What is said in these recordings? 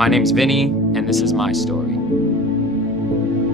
My name's Vinny, and this is my story.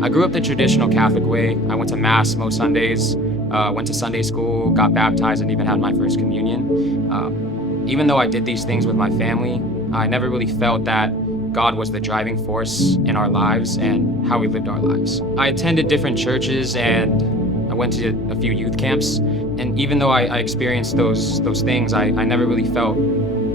I grew up the traditional Catholic way. I went to Mass most Sundays, went to Sunday school, got baptized, and even had my first communion. Even though I did these things with my family, I never really felt that God was the driving force in our lives and how we lived our lives. I attended different churches and I went to a few youth camps. And even though I experienced those things, I never really felt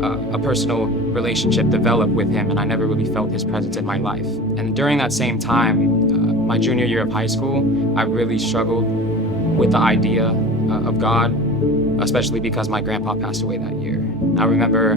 a personal relationship develop with him, and I never really felt his presence in my life. And during that same time, my junior year of high school, I really struggled with the idea of God, especially because my grandpa passed away that year. I remember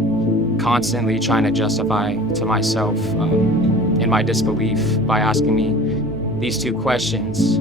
constantly trying to justify to myself in my disbelief by asking me these two questions.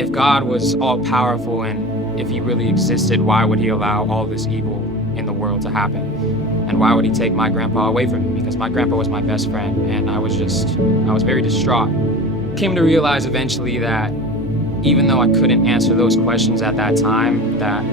If God was all powerful and if he really existed, why would he allow all this evil in the world to happen? And why would he take my grandpa away from me? Because my grandpa was my best friend, and I was very distraught. Came to realize eventually that even though I couldn't answer those questions at that time, that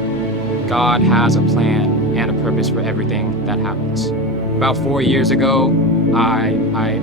God has a plan and a purpose for everything that happens. About 4 years ago, I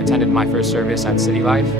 attended my first service at City Life,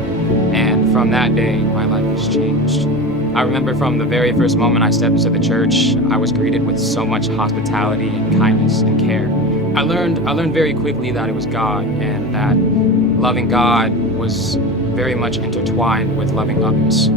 and from that day, my life has changed. I remember from the very first moment I stepped into the church, I was greeted with so much hospitality and kindness and care. I learned very quickly that it was God, and that loving God was very much intertwined with loving others.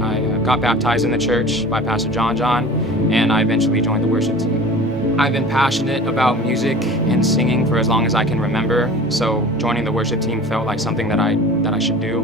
I got baptized in the church by Pastor John, and I eventually joined the worship team. I've been passionate about music and singing for as long as I can remember, so joining the worship team felt like something that I should do.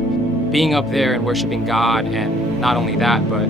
Being up there and worshiping God, and not only that, but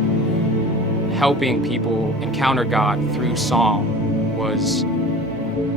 helping people encounter God through song was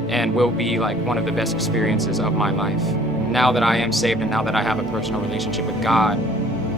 and will be like one of the best experiences of my life. Now that I am saved and now that I have a personal relationship with God,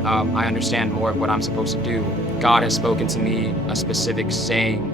I understand more of what I'm supposed to do. God has spoken to me a specific saying,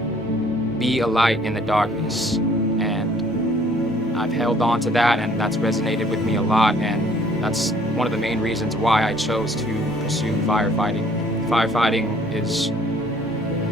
be a light in the darkness. And I've held on to that, and that's resonated with me a lot, and that's one of the main reasons why I chose to pursue firefighting. Firefighting is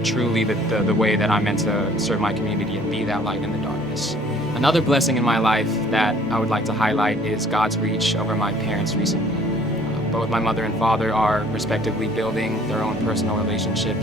truly the way that I'm meant to serve my community and be that light in the darkness. Another blessing in my life that I would like to highlight is God's reach over my parents recently. Both my mother and father are respectively building their own personal relationship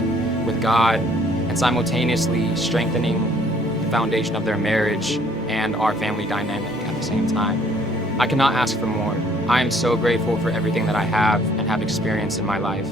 with God and simultaneously strengthening the foundation of their marriage and our family dynamic at the same time. I cannot ask for more. I am so grateful for everything that I have and have experienced in my life.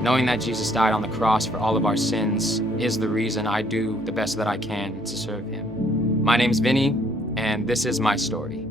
Knowing that Jesus died on the cross for all of our sins is the reason I do the best that I can to serve him. My name's Vinny, and this is my story.